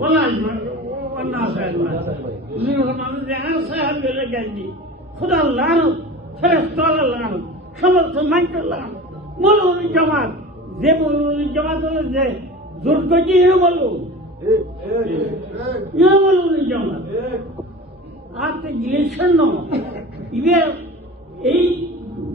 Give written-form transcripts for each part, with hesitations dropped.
ولا والناس أجمعين صاحب الجنة خدا الله فرست الله সমস্ত মাইক আল্লাহ মৌলভী জামাত যে মৌলভী জামাত হলো যে জোর করছে মৌলভী জামাত আর তো ইলেকশন ইবের এই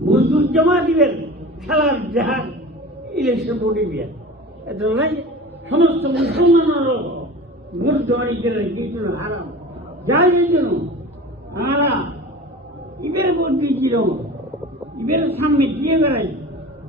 মজদুর জামাত ইবের খেলার জাহাজ ইলেকশন বোর্ড ইবের এত নাই সমস্ত মুসলমানেরও ভোট দেওয়ার কিন্তু হারাম যাই জন্য আমরা ইবের ভোট দিয়েছিল ইবের সামনে দিয়ে বেড়াই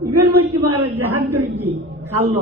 ইবের মধ্যে মারা জাহাজ করেছি খাল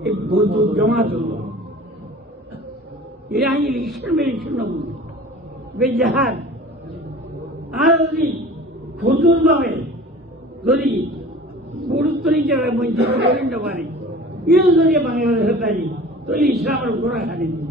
এই বন্ধু জমা চলল এরা ইলেকশন মেলেকশন বলি বে জাহাজ আর যদি খজুর ভাবে যদি গুরুত্ব নিতে পারে বঞ্চিত করে নিতে পারে ইউ যদি বাংলাদেশে পারি তাহলে ইসলামের গোড়া খালি দিবে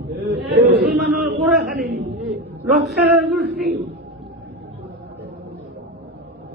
মুসলমানের গোড়া খালি দিবে রক্ষার গোষ্ঠী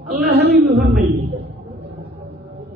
আল্লাহ হাবিব ফরমাইলেন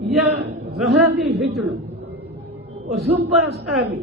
ইয়া যাহারাতিল ফিতনা ওয়া সুব্বা আসহাবি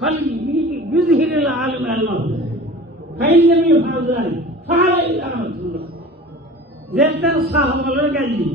ফালইয়ুযহিরিল আলিম আল-মাহু ফাইন লাম ইয়াফআল যালিক ফাআলাইহি রাহমাতুল্লাহ যেটা সাহাবাদের কাছে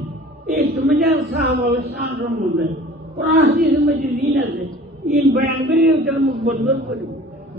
এই তুমি যা সাহাবাদের সম্বন্ধে কোরআন হাদিসের মধ্যে দিন আছে ইন বয়ান করে ওটার মুখ বন্ধ করে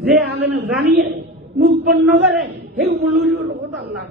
যে আলেমে জানিয়ে মুখ বন্ধ করে হে মুলুর কথা আল্লাহ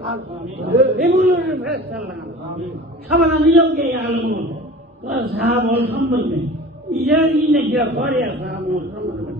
হে মুলুর ফেরেশতা আল্লাহ সামান্য নিয়মকে আলেম সাহাবাল সম্বন্ধে ইজারি নাকি করে সাহাবাল সম্বন্ধে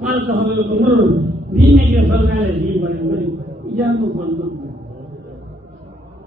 পাঁচ হবে মুলুর দিন নাকি সরকারে দিন বলে করে ইজার মুখ বন্ধ করে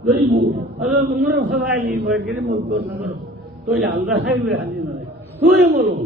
যদি মুখ হলো মুলুর সবাই দিন বলে করে মুখ বন্ধ করো তাহলে আল্লাহ হাবিবের হাদিস নয় তুই বলুন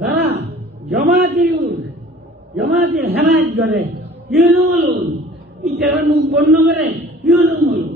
যারা জমাতে হেনায়ত করে ইউনু বলুন ইটারা মুখ বন্ধ করে ইউনু বলুন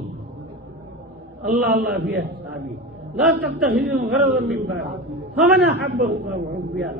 আল্লাহ আল্লাহ ফিয়া সাহাবি লা তাত্তাখিযু গরাদাম মিন বা'দি ফামান আহাব্বাহু ফাহুব্বিয়া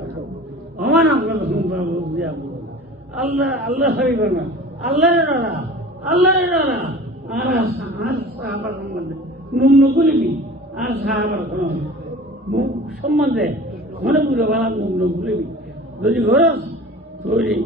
ওমান আবগাদাহু ফাহুব্বিয়া আল্লাহ আল্লাহ হাবিব না আল্লাহর ডরা আর সাহাবার সম্বন্ধে মুখ নকুলিবি আর সাহাবার কোন মুখ সম্বন্ধে মনে পুরো বালা মুখ নকুলিবি যদি ঘরস তৈরি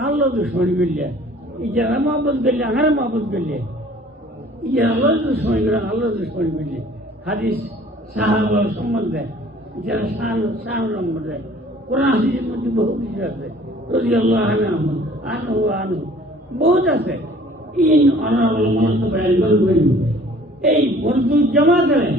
আল্লাহ দুশ্মনী করলে ইজারা মহব্বত করলে আমার মহব্বত করলে ইয়া আল্লাহ দুশ্মনী করে আল্লাহ দুশ্মনী করলে হাদিস সাহাবার সম্বন্ধে যারা শান সম্বন্ধে কোরআন হাদিসের মধ্যে বহু কিছু আছে রাদিয়াল্লাহু আনহু বহুত আছে ইন অনাবল মনত বাইর করবেন এই বন্ধু জমা করে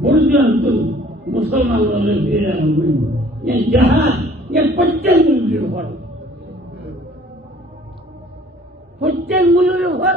বন্ধু অন্তর মুসলমানদের ফিরে রাখবেন এই জাহাজ এর প্রত্যেক মূল্যের উপর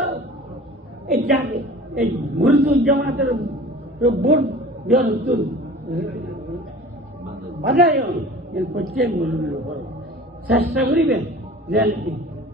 এই জাগে এই বন্ধু জমাতের বোর্ড বাজায় এর প্রত্যেক মূল্যের উপর চেষ্টা করিবেন যে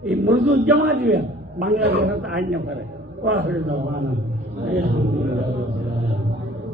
এই মজদুর জমা দিবে বাংলাদেশে আইন না করে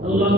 আল্লাহ